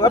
Hello,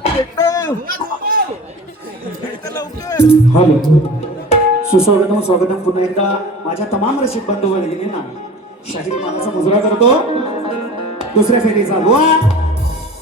स्वागतम पुन्हा एकदा माझ्या तमाम रसिक बंधू भगिनींना शाहिरी मानाचा मुजरा करतो. दुसऱ्या फेरीचा बुवा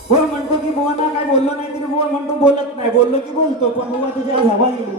बोल म्हणतो की बुवा ना काय बोललो नाही तरी बुवा म्हणतो बोलत नाही, बोललो की बोलतो. पण बुवा तुझी आज हवा गेली,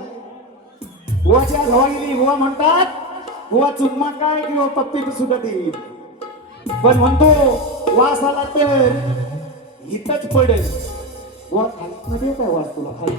बुवाची आज हवा गेली. बुवा म्हणतात बुवा चुम्मा काय किंवा पप्पी सुद्धा देईल, पण म्हणतो वास आला तर हितच पडेल. बुवा खाली देऊ काय वास तुला खाली?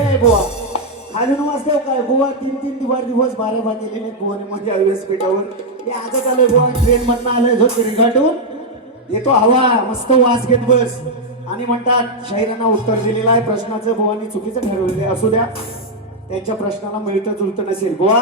ए बुवा खालून वास देऊ काय? बुवा तीन दिवस बारा गेले नाही बुवाने मध्ये व्यासपीठावर. हे आजच आलोय बुवा, ट्रेन मधनं आलोय झोप रिंगाटून येतो हवा मस्त वास घेत बस. आणि म्हणतात शाहिरांना उत्तर दिलेलं आहे प्रश्नाचं बुवानी चुकीचं ठरवलेलं आहे. असू द्या, त्यांच्या प्रश्नाला मिळतं जुळतं नसेल. बुवा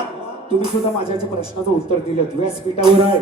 तुम्ही सुद्धा माझ्या प्रश्नाचं उत्तर दिलं, व्यासपीठावर आहे,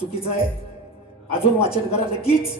चुकीचं आहे. अजून वाचन करा, नक्कीच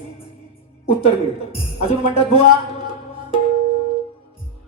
उत्तर मिळतं. अजून म्हणतात बुवा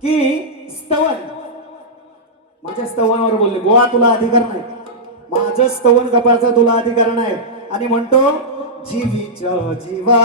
की स्तवन, माझ्या स्तवनावर बोलले बुवा तुला अधिकार नाही, माझं स्तवन कपाळचा तुला अधिकार नाही. आणि म्हणतो जीवीच्या जीवा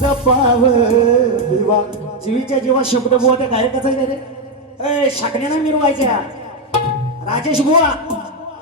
जपाव जीवा, जीवीच्या जीवा शब्द बुवा त्या गायकाचा आहे रे. ए छाकण्यानं मिरवायच्या राजेश बुवा,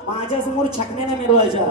माझ्या समोर छाकण्यानं मिरवायच्या.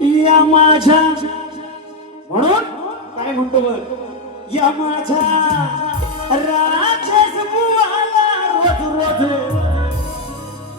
या माझ्या म्हणून काय म्हणतो बघ, या माझ्या राजेश बुवाला रोज रोज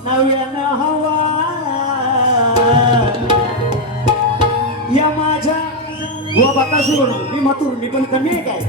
नव्यानं हवा. या माझ्या बुवा बाकाशी म्हणून मी मथुर, मी पण कमी आहे काय?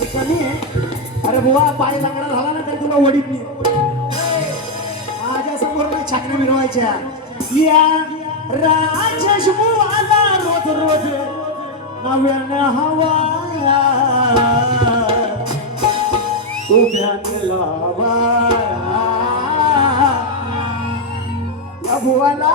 मी कमी आहे. अरे बुवा पाय लागणार झाला ना तरी तुला वडीत नाही. माझ्या समोर नाही छाकण्या मिरवायच्या. या राजेश बुवाला रोज रोज नव्यानं हवा, उभ्याने लावा. या बुवाला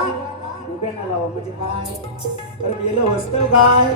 उभ्याने लावा म्हणजे काय? तर गेलं वस्तव काय?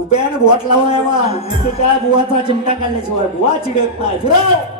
उभ्याने बोट लावा यावा, नाही त्या बुवाचा चिमटा काढल्याशिवाय बुवा चिडत नाही. फिरव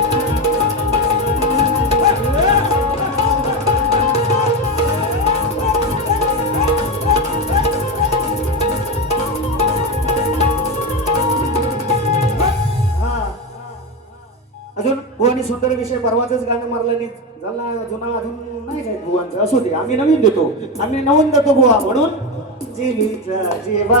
सुंदर विषय परवाचंच गाणं मारलं नाही झाला, जुना अजून नाही काय बुवांचं. असू दे, आम्ही नवीन देतो, आम्ही नवीन देतो बुवा. म्हणून जीवीचा जीवा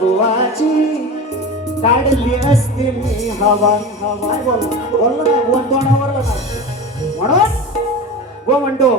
बुवाची काढली असते मी हवा. हवा बोललो काय बुवा तोंडावर म्हणून बुवा म्हणतो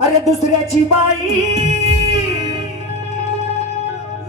अरे दुसऱ्याची बाई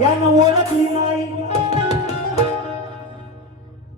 यानं ओळखली नाही,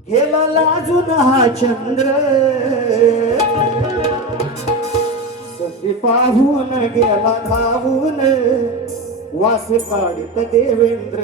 गेला लाजून हा चंद्र सती पाहून गेला धावून वास काढित देवेंद्र.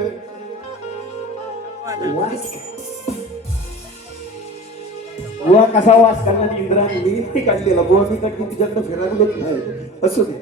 बुवा कसा वास काढला इंद्राने? मी काढलेला बुवा, मी कधी तुझ्याकडे फिरायला नाही. असू दे,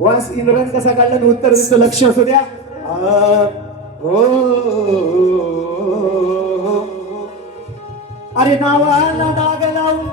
वास इंद्राने कसा काढला उत्तर दिसतं, लक्ष असू द्या. अरे नावाला डाग लावून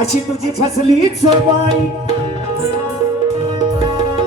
अशी तुझी फसली सोबाई,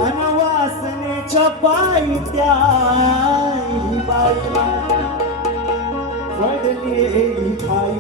अनवासनेच्या पायी त्या बाईला पडली खाई.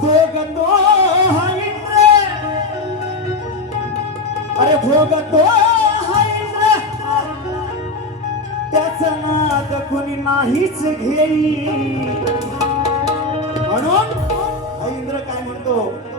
भोगतो हा इंद्र, अरे भोगतो हा इंद्र, त्याचा नाद कोणी नाहीच घेई. म्हणून इंद्र काय म्हणतो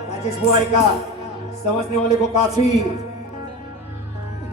राजेश बुवा ऐका, समजने वाले को काफी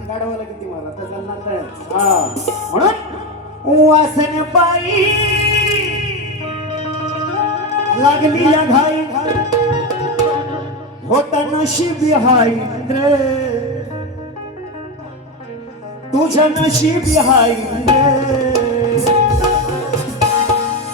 गाडवाला किती मला तर चालणार नाही. म्हणून वासन पायी लागली या घाई होता नशीब हाय इंद्र तुझ्या नशीब हाय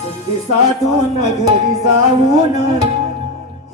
संधी साधून घरी जाऊन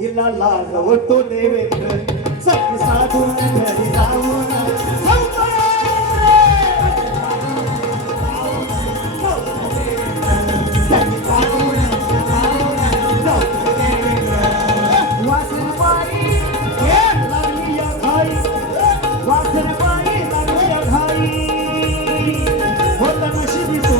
हिला लागवतो देवेंद्र संधी साधून घरी जाऊन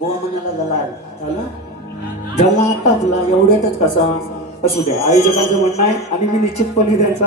बुवा म्हणाला दलाल झाला आटपला एवढ्यातच कसा असू द्या आई जगाचं म्हणणं आहे आणि मी निश्चितपणे त्यांचा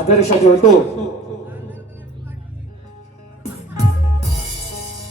आदर्श ठेवतो.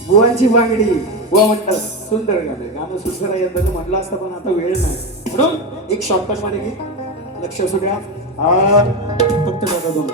बुवांची बांगडी बुवा म्हणतात सुंदर गाणं सुंदर यंदाचं म्हटलं असतं पण आता वेळ नाही म्हणून एक शॉर्टकट मध्ये गीत लक्ष असू द्या फक्त बघा दोन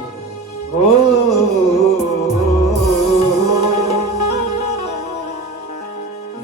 हो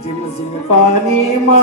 जिम पाणी मा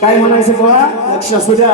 काय म्हणायचं बघा लक्ष असू द्या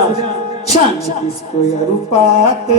छान दिसतो या रूपात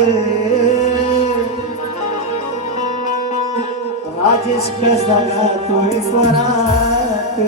राजेश कसा गातोय स्वरात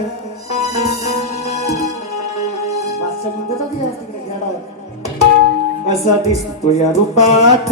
कसा दिसतो या रूपात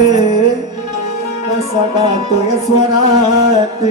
कसा गातोय स्वरात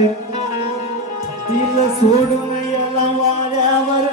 दिल सोडून याला वाऱ्यावर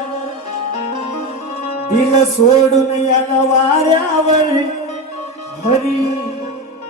दिल सोडून याला वाऱ्यावर हरी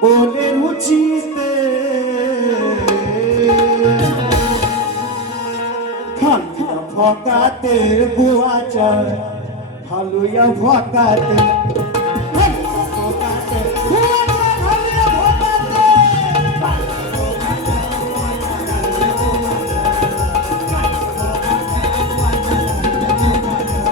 बोले रुचित खालूया भोकात बुवाच्या खालूया भोकात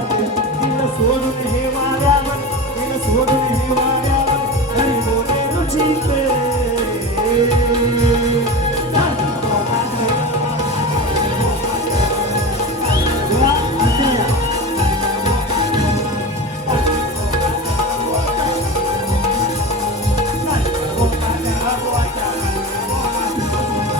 सोडून हे वाऱ्यावर तिला सोडून हे वाऱ्यावर हरी बोले रुचित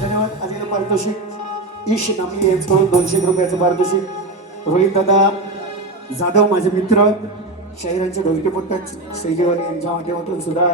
धन्यवाद. आलेलं पारितोषिक ईश नामी म्हणून 200 रुपयाचं पारितोषिक रोहित दादा जाधव माझे मित्र शाहिरांचे ढोलके पथक सैदेवाली यांच्या माध्यमातून सुद्धा